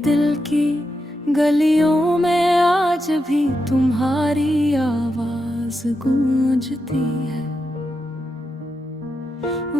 दिल की गलियों में आज भी तुम्हारी आवाज गूंजती है।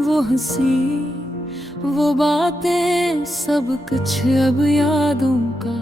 वो हंसी, वो बातें, सब कुछ अब यादों का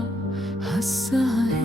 हिस्सा है।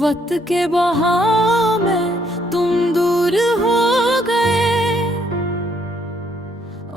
वक्त के बहाव में तुम दूर हो गए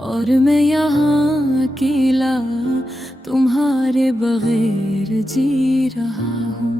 और मैं यहाँ अकेला तुम्हारे बगैर जी रहा हूँ।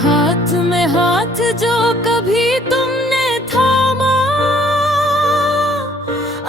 हाथ में हाथ जो कभी तुमने थामा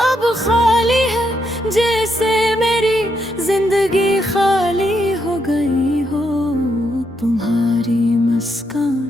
अब खाली है, जैसे मेरी जिंदगी खाली हो गई हो। तुम्हारी मुस्कान,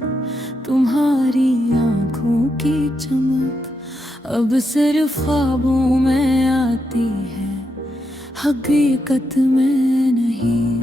तुम्हारी आंखों की चमक अब सिर्फ ख्वाबों में आती है, हकीकत में नहीं।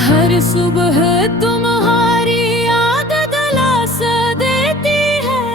हर सुबह तुम्हारी याद दिलासा देती है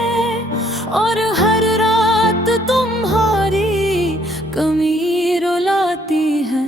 और हर रात तुम्हारी कमी रुलाती है।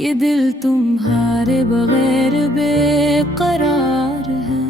ये दिल तुम्हारे बगैर बेकरार है,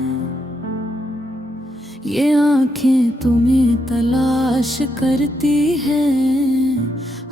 ये आंखें तुम्हें तलाश करती हैं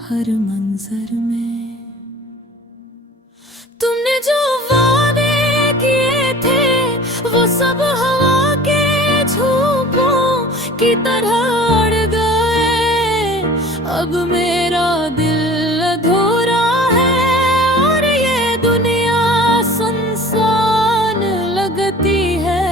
हर मंजर में। तुमने जो वादे किए थे वो सब हवा के झोंकों की तरह उड़ गए। अब मेरा दिल अधूरा है और ये दुनिया सुनसान लगती है।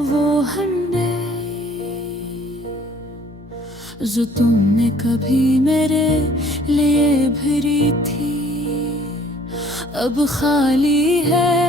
वो हमने जो तुमने कभी मेरे लिए भरी थी अब खाली है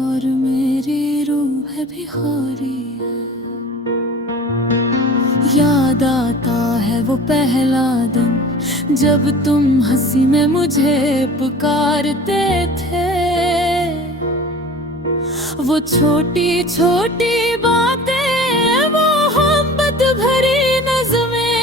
और मेरी रूह भी खाली है। याद आता है वो पहला दिन जब तुम हंसी में मुझे पुकारते थे। वो छोटी छोटी बातें, वो मोहब्बत भरी नज़्में,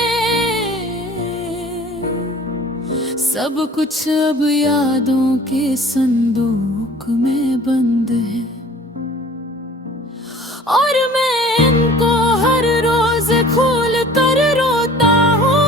सब कुछ अब यादों के संदूक में बंद है और मैं इनको हर रोज खोल कर रोता हूँ।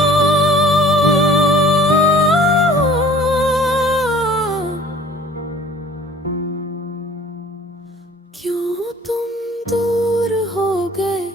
क्यों तुम दूर हो गए,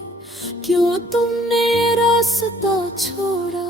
क्यों तुमने ये रास्ता छोड़ा।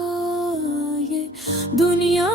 ये दुनिया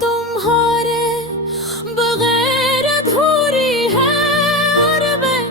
तुम्हारे बगैर अधूरी है और मैं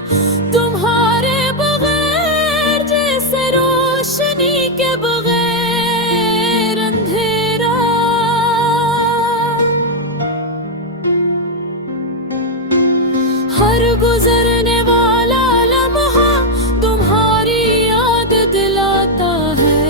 तुम्हारे बगैर जैसे रोशनी के बगैर अंधेरा। हर गुजरने वाला लम्हा तुम्हारी याद दिलाता है,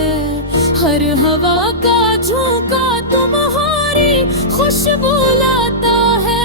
हर हवा का झोंका तुम्हारी खुशबू लाता है।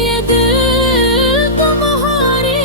ये दिल तुम्हारी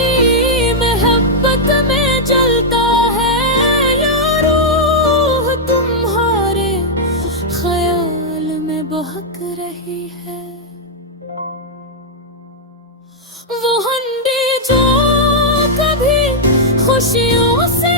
मोहब्बत में जलता है, या रूह तुम्हारे ख्याल में बहक रही है। वो हंडी जो कभी खुशियों से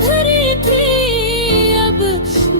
भरी थी अब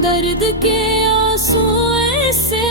दर्द के आंसुओं से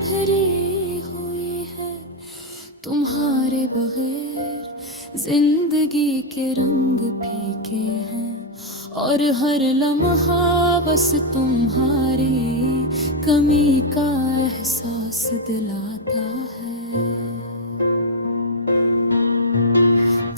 भरी हुई है। तुम्हारे बगैर जिंदगी के रंग फीके हैं और हर लम्हा बस तुम्हारी कमी का एहसास दिलाता है।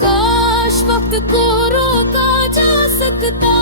काश वक्त को रोका जा सकता,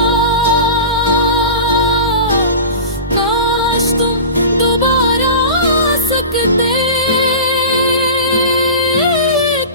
काश तुम दोबारा आ सकते,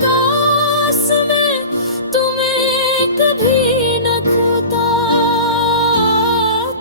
काश मैं तुम्हें कभी न खोता,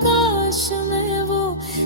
काश मैं वो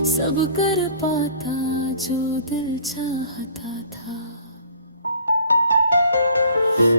सब कर पाता जो दिल चाहता था।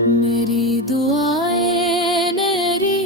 मेरी दुआएं, मेरी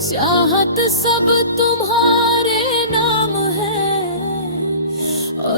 चाहत सब तुम्हारे नाम है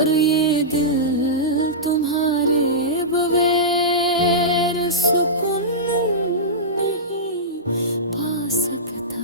और ये दिल तुम्हारे बगैर सुकून नहीं पा सकता।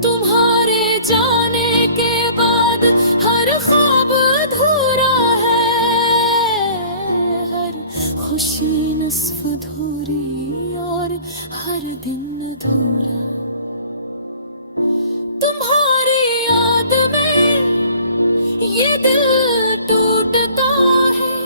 तुम्हारे जाने के बाद हर ख्वाब अधूरा है, हर खुशी नस्फ अधूरी और हर दिन अधूरा। तुम्हारी याद में ये दिल टूटता है,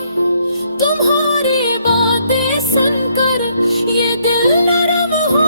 तुम्हारी बातें सुनकर ये दिल नरम हो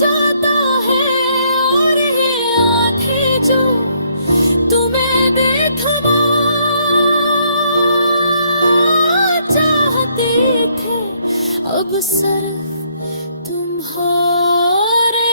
जाता है। और ये आंखें जो तुम्हें दे थमा चाहते थे, अब सिर्फ तुम्हारे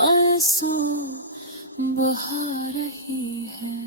आंसू बहा रही है।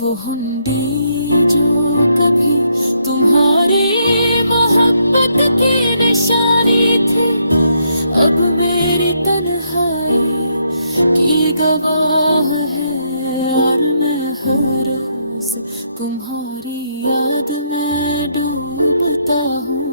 वो हुंडी जो कभी तुम्हारी मोहब्बत की निशानी थी, अब मेरी तन्हाई की गवाह है। और मैं हर रोज तुम्हारी याद में डूबता हूँ,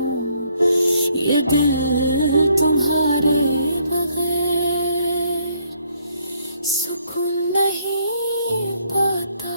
ये दिल तुम्हारे बगैर सुकून नहीं पाता।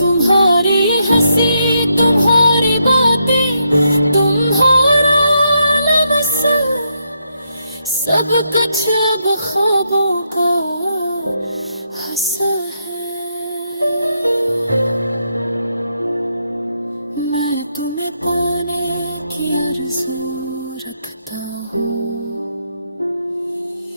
तुम्हारी हंसी, तुम्हारी बातें, तुम्हारा लम्स, सब कुछ अब ख्वाबों का हंसा है। मैं तुम्हें पाने की आरज़ू रखता हूँ,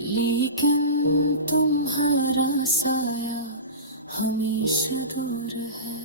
लेकिन तुम्हारा साया हमेशा दूर है।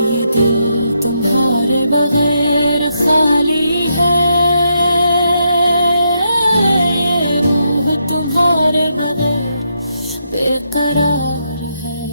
ये दिल तुम्हारे बगैर खाली है, ये रूह तुम्हारे बगैर बेकरार है।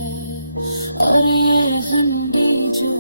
और ये हिंदी जो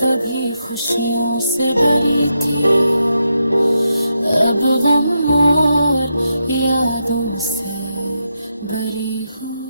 कभी खुशियों से भरी थी, अब गम और यादों से भरी हुई।